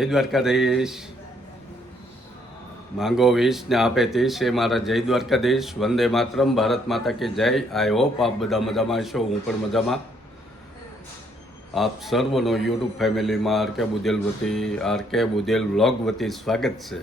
જય દ્વારકાધીશ. માંગો 20 ને આપે 30 એ મારા જય દ્વારકાધીશ. વંદે માતરમ. ભારત માતા કે જય. આઈ હોપ આપ બધા મજામાં હશો. હું પણ મજામાં. આપ સર્વનો યુટ્યુબ ફેમિલીમાં આરકે બુધેલ વતી આરકે બુધેલ વ્લોગ વતી સ્વાગત છે.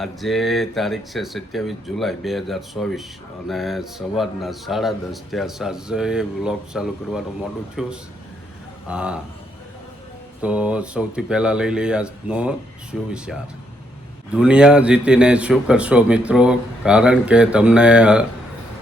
આજે તારીખ છે 27 જુલાઈ 2024 અને સવારના 10:30 ત્યાં સાંજે વ્લોગ ચાલુ કરવાનું મોડું થયું. હા, તો સૌથી પહેલાં લઈ લઈએ આજનો સુવિચાર. દુનિયા જીતીને શું કરશો મિત્રો? કારણ કે તમને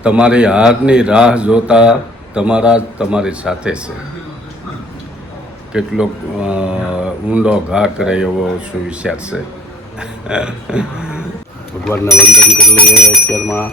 તમારી હારની રાહ જોતા તમારી સાથે છે. કેટલોક ઊંડો ઘા કરે એવો સુવિચાર છે. ભગવાનને વંદન કરી લઈએ. અત્યારમાં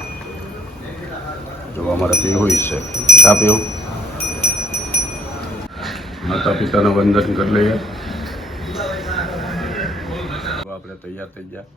જો અમારે પીવું છે, કા પીવું? માતા પિતાને વંદન કરી લઈએ. આપણે તૈયાર થઈ ગયા.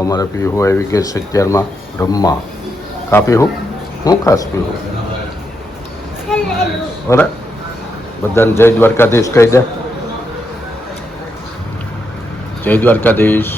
અમારે પીવું આવી ગઈ છે અત્યારમાં રમવા. કા પીવું? હું ખાસ પીવું. અરે બધાને જય દ્વારકાધીશ કહી દે. જય દ્વારકાધીશ.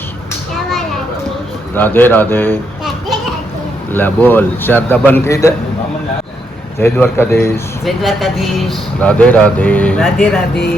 રાધે રાધે. લે બોલ, શારદા બંધ કહી દે. જય દ્વારકાધીશ. જય દ્વારકાધીશ. રાધે રાધે. રાધે રાધે.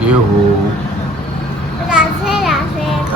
કેવું?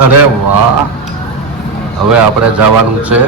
અરે વાહ. હવે આપણે જવાનું છે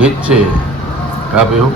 નીચે. કા પીવું?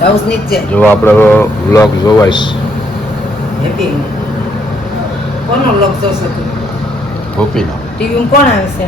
સાઉસ નીચે. જો આપણે વ્લોગ જોવાઈશ. હેપી કોનો લોક જોશે તું? ગોપીનો. ટીવીમાં કોણ આવે છે?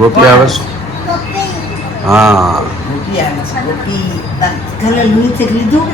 ગોપી આવે છે. હા, ગોપી આવે છે. ગોપી કલર નીચે લીધું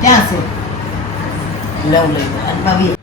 ક્યાં છે? લવ લઈ અને ભાભી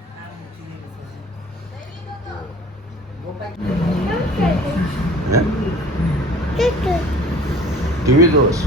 ટીવી જોશ.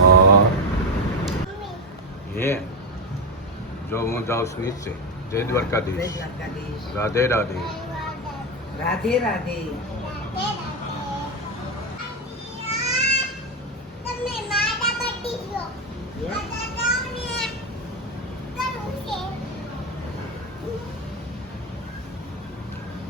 હા, હે જો હું જાઉં છું નીચે. જય દ્વારકાધીશ. રાધે રાધે. રાધે રાધે.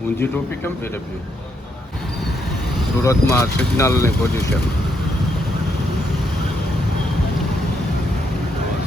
ઊંધી ટોપી કેમ પહેરે? સુરતમાં સિગ્નલની પોઝિશન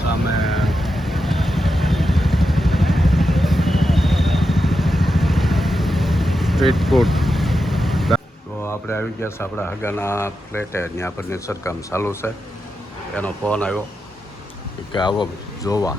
સામે સ્ટ્રીટ ફૂડ. તો આપણે આવી ગયા છે આપણા હગાના ફ્લેટે. ત્યાં ફર્નિચર કામ ચાલુ છે. એનો ફોન આવ્યો કે આવો જોવા.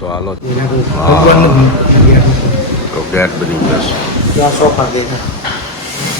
તો હાલો. તો ગેટ બની ગયો છે. ત્યાં સોફા દેખા.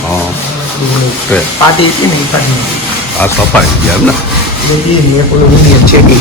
હા, છે. પાટી છે ને પાટી. આ સફાઈ ગયા એમ ને? એ પેલું ઊંડી છે કે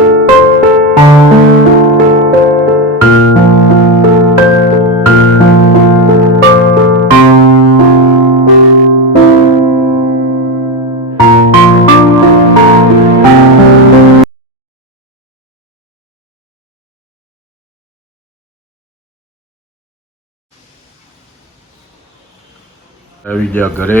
આવી ગયા ઘરે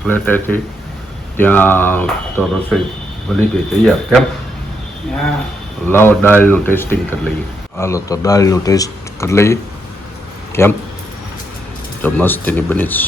ફ્લેટેથી. ત્યાં તો રસોઈ બની ગઈ તૈયાર. કેમ? લાવો દાળનું ટેસ્ટિંગ કરી લઈએ. હાલો તો દાળનું ટેસ્ટ કરી લઈએ. કેમ? તો મસ્તીની બની છે.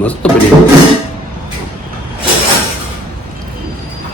મસ્ત બની.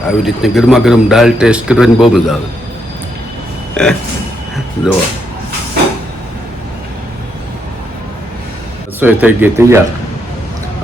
આવી રીતની ગરમા ગરમ દાળ ટેસ્ટ કરવાની બહુ મજા આવે. જો રસોઈ થઈ ગઈ તૈયાર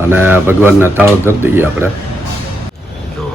અને ભગવાનને તાવ કરી દઈએ આપણે. જો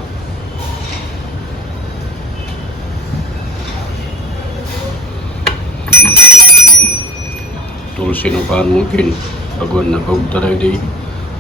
તુલસીનું પાન મૂકીને ભગવાનને ભોગ ધરાવી દઈએ.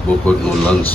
બપોરનું લંચ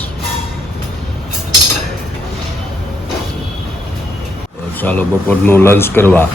ચાલો બપોરનું લંચ કરવા.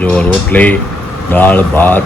જો રોટલી, દાળ, ભાત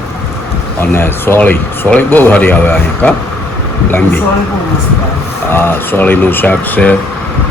અને સોળી બહુ સારી આવે અહીંયા કા લાંબી. આ સોળીનું શાક છે,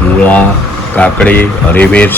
મૂળા, કાકડી, હરી મિર્ચ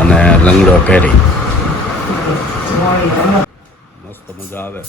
અને લંગડો કેરી. મસ્ત મજા આવે.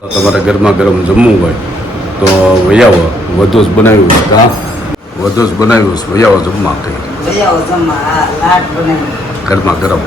તો તમારે ગરમા ગરમ જમવું હોય તો વૈયાવો વધુ જ બનાવ્યું છે કા વધુ જ બનાવ્યું છે વૈયાવો જમવા કંઈ ગરમા ગરમ.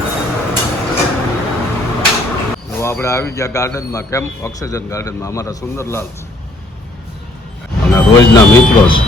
હવે આપણે આવી ગયા ગાર્ડનમાં. કેમ? ઓક્સિજન ગાર્ડનમાં અમારા સુંદરલાલ અને રોજના મિત્રો છે.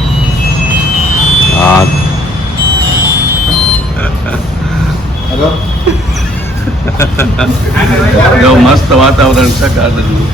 હા જો મસ્ત વાતાવરણ છે ગાર્ડનનું.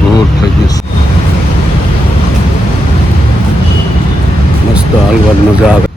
ગુડ થઈ ગયું. મસ્ત હાલવાની મજા આવે.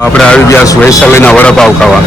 આપણે આવી ગયા વૈશાલીના વડાપાવ ખાવા,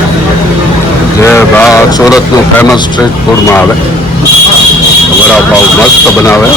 જે સુરતનું ફેમસ સ્ટ્રીટ ફૂડમાં આવે. વડાપાવ મસ્ત બનાવે.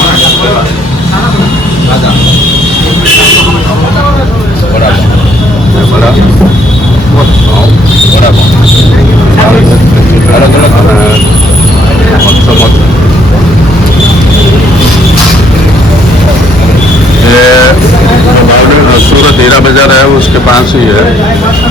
सूरत हीरा बाजार है, उसके पास ही है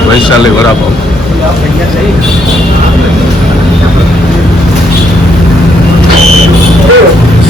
वैशाली वड़ा पाव.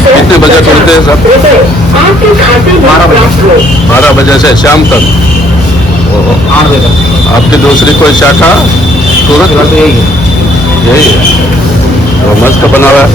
कितने बजे खुलते हैं सब? 12 बजे से शाम तक. आपकी दूसरी कोई शाखा सूरत? यही है. तो मस्त बना हुआ है.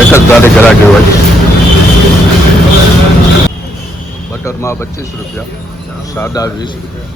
एक જ ગાડી કરાવી હોય. બટરમાં 25 રૂપિયા, સાદા 20 રૂપિયા.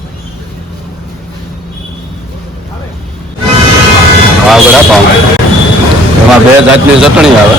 હા વડાપાવ. એમાં 2 જાતની ચટણી આવે.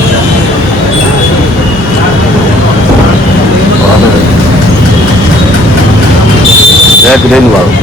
એક ગ્રીન વાળું,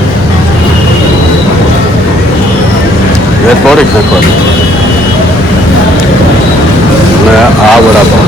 એ થોડીક દેખવાની. અને આ વડાપાવ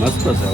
મસ્ત છે.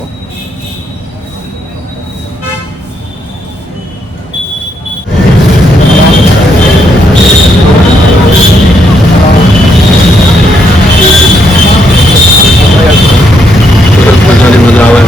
મજા આવે.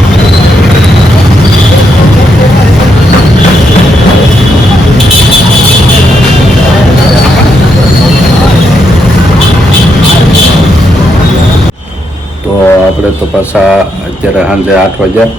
તો આપણે તો પાછા અત્યારે સાંજે 8 વાગ્યા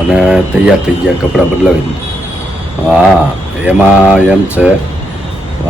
અને તૈયાર થઈ ગયા કપડાં બદલાવીને. હા, એમાં એમ છે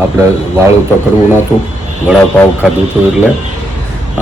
આપણે વાળું તો કરવું નહોતું, વડાપાવ ખાધું હતું એટલે,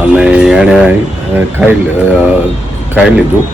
અને એણે ખાઈ લીધું.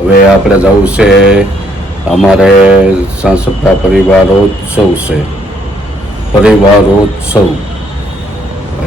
હવે આપણે જવું છે, અમારે સાંસપરા પરિવારોત્સવ છે. પરિવારોત્સવ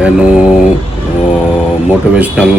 એનું મોટિવેશનલ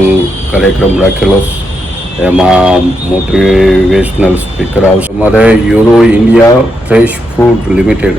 કાર્યક્રમ રાખેલો. એમાં મોટિવેશનલ સ્પીકર આવશે. અમારે euro India fresh food limited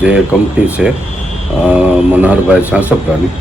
જે કંપની છે મનહરભાઈ સાંસપરાની,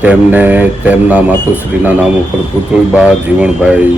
તેમને તેમના માતુશ્રીના નામ ઉપર પુતળીબા જીવણભાઈ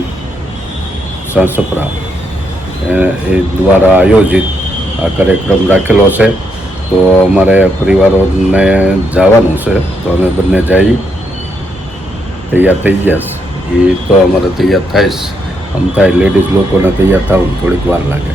સાંસપરા એ દ્વારા આયોજિત આ કાર્યક્રમ રાખેલો છે. તો અમારે પરિવારોને જવાનું છે, તો અમે બંને જઈ તૈયાર થઈ ગયા. એ તો અમારે તૈયાર થાય છે. આમ થાય લેડીઝ લોકોને તૈયાર થવાનું થોડીક વાર લાગે,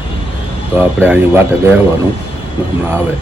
તો આપણે અહીં વાટે બેસવાનું. હમણાં આવે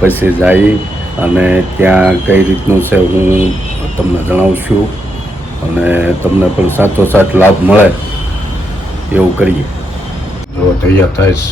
પછી જઈ અને ત્યાં કઈ રીતનું છે હું તમને જણાવું છું, અને તમને પણ સાથોસાથ લાભ મળે એવું કરીએ. જો તૈયાર થાય છે,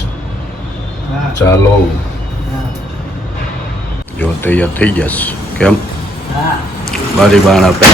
ચાલો. જો તૈયાર થઈ ગયા છે. કેમ? હા બારી બાણ આપે.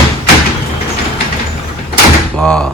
હા,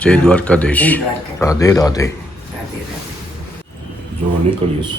જય દ્વારકાધીશ. જય દ્વારકાધીશ. રાધે રાધે. રાધે રાધે. જો નીકળીશ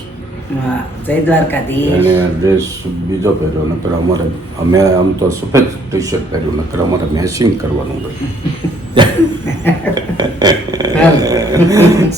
હા જય દ્વારકાધીશ. એને ડ્રેસ બીજો પહેર્યો, નકર અમારે અમે આમ તો સફેદ ટી શર્ટ પહેર્યું, નકર અમારે મેચિંગ કરવાનું હોય.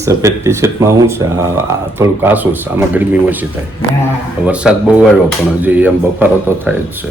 સફેદ ટી શર્ટમાં શું છે, આ થોડુંક આસું છે, આમાં ગરમી ઓછી થાય. હા વરસાદ બહુ આવ્યો પણ હજી એમ બફારો તો થાય જ છે.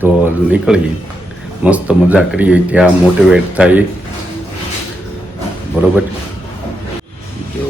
તો નીકળી મસ્ત મજા કરીએ, ત્યાં મોટિવેટ થાય. બરોબર. જો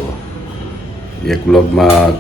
એક બ્લોગમાં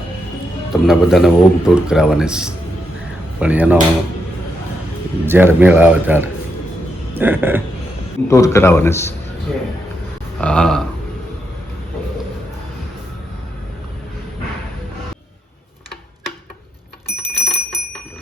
તમને બધાને હોમ ટૂર કરાવવાની છે, પણ એનો જ્યારે મેળ આવે ત્યારે ટૂર કરાવવાની છે. હા,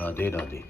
રાધે રાધે.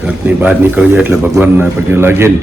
ઘરની બહાર નીકળીએ એટલે ભગવાનના પગે લાગીને,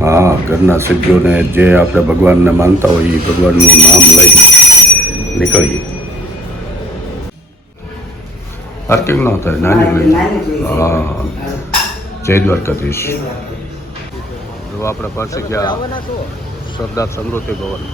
હા, ઘરના સભ્યોને જે આપણે ભગવાનને માનતા હોય એ ભગવાનનું નામ લઈ નીકળીએ. પાર્કિંગ ન થાય, નાની લઈ. હા, જય દ્વારકાધીશ. જો આપણે પાસે ગયા સરદાર સમૃદ્ધિ ભવન.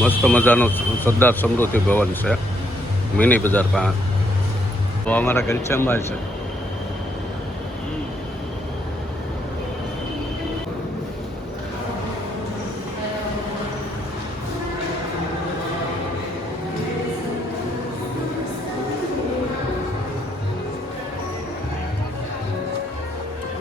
મસ્ત મજાનું સરદાર સમૃદ્ધિ ભવન છે, મિની બજાર પાસે. તો અમારા ઘનશ્યામભાઈ છે.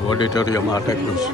ઓડિટોરિયમ આ ટાઈપનું છે.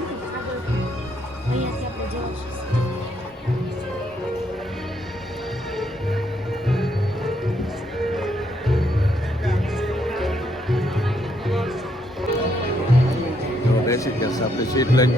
બેસી ગયા આપણી સીટ લઈ.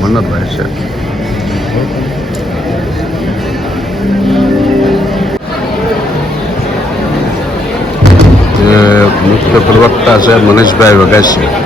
મન્નતભાઈ છે. જે મુખ્ય પ્રવક્તા છે મનીષભાઈ વઘાસિયા,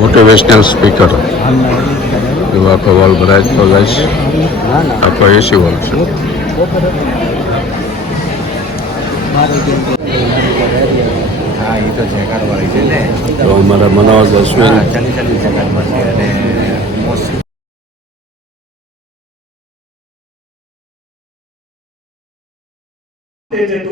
મોટિવેશનલ સ્પીકર. એવો આખો હોલ ભરાય તો ગાઈશ, આખો એસી હોલ છે. તો અમારા મનોજ અશ્વિન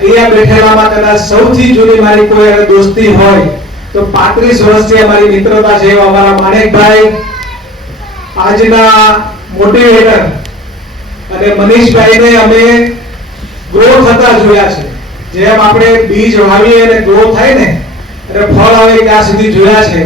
અહીંયા બેઠેલામાં કદાચ સૌથી જૂની મારી કોઈ હારે દોસ્તી હોય તો 35 વર્ષથી અમારી મિત્રતા છે એવા અમારા માણેકભાઈ, આજના મોટિવેટર અને મનીષભાઈને અમે ગ્રો થતા જોયા છે. જેમ આપણે બીજ વાવીએ અને ગ્રો થાય ને અને ફળ આવે ત્યાં સુધી જોયા છે.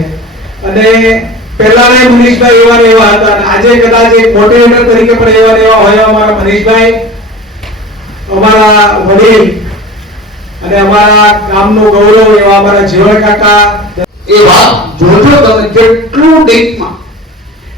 અને પહેલાના મનીષભાઈ એવા ને એવા હતા, અને આજે કદાચ એક મોટિવેટર તરીકે પણ એવા ને એવા હોય અમારા મનીષભાઈ, અમારા વડીલ અને અમારા ગામનું ગૌરવ એવા અમારા જીવન કાકા. એ વાત જોજો તમે કેટલું ડીપમાં.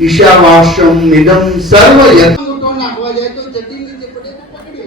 ઈશાવાસ્યમ મિદમ સર્વ યતો નાખવા જાય તો જટિલ રીતે પડે તો પકડી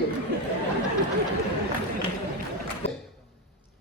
લે.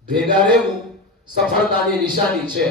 ભેગા રહેવું સફળતાની નિશાની છે,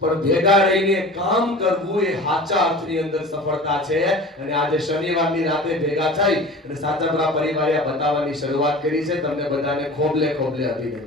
પણ ભેગા રહીને કામ કરવું એ સાચા અર્થની અંદર સફળતા છે. અને આજે શનિવારની રાતે ભેગા થઈ અને સાચા પરિવારે બતાવવાની શરૂઆત કરી છે. તમને બધાને ખોબલે ખોબલે અભિનંદન.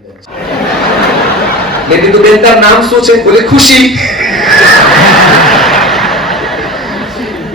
મેં કીધું બેન તારું નામ શું છે? બોલે ખુશી.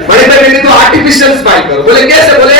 મને મેં કીધું આર્ટિફિશિયલ સ્માઈલ કરો. બોલે કેસે? બોલે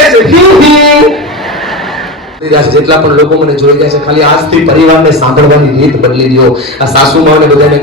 ऐसे જેટલા પણ લોકો મને જોઈ ગયા છે, ખાલી આજથી પરિવારને સાંભળવાની રીત બદલી દો. આ સાસુમાઓને બધાને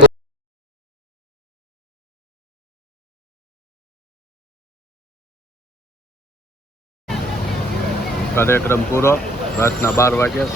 કાર્યક્રમ પૂરો, રાતના 12 વાગ્યા.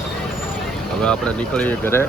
હવે આપણે નીકળીએ ઘરે.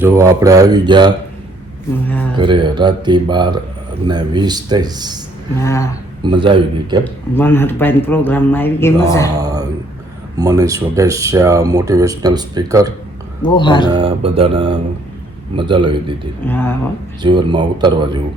જો આપણે આવી ગયા ઘરે રાતે 12:20 થઈ. હા મજા આવી ગઈ. કેમ? મનહરભાઈ પ્રોગ્રામમાં આવી ગઈ મજા. મનીષ વઘાસિયા મોટિવેશનલ સ્પીકર, બહુ સારું. અને બધાને મજા લાવી દીધી. હા જીવનમાં ઉતારવા જેવું.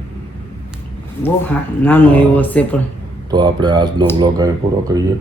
બહુ સારું. નાનો એવો છે પણ. તો આપણે આજનો વ્લોગ અહીં પૂરો કરીએ.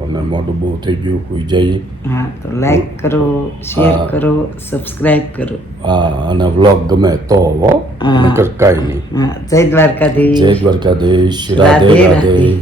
અને મોઢું બહુ થઈ ગયું હોઈ જઈએ. હા તો લાઈક કરો, શેર હા. કરો, સબસ્ક્રાઇબ કરો. હા અને વ્લોગ ગમે તો હો, હા. નકર કાંઈ નહીં. હા જય દ્વારકાધીશ. જય દ્વારકાધીશ, રાધે રાધે રાધે.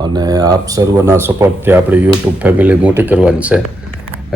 અને આપ સર્વના સપોર્ટથી આપણી યુટ્યુબ ફેમિલી મોટી કરવાની છે,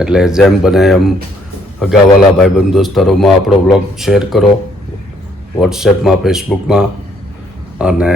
એટલે જેમ બને એમ અગાવાલા ભાઈબંધ દોસ્તારોમાં આપણો વ્લોગ શેર કરો, વોટ્સએપમાં, ફેસબુકમાં. અને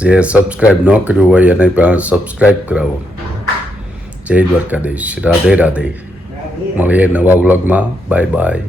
જે સબસ્ક્રાઈબ ન કર્યું હોય એને પણ સબસ્ક્રાઈબ કરાવો. જય દ્વારકાધીશ, રાધે રાધે. મળીએ નવા વ્લોગમાં. Bye bye.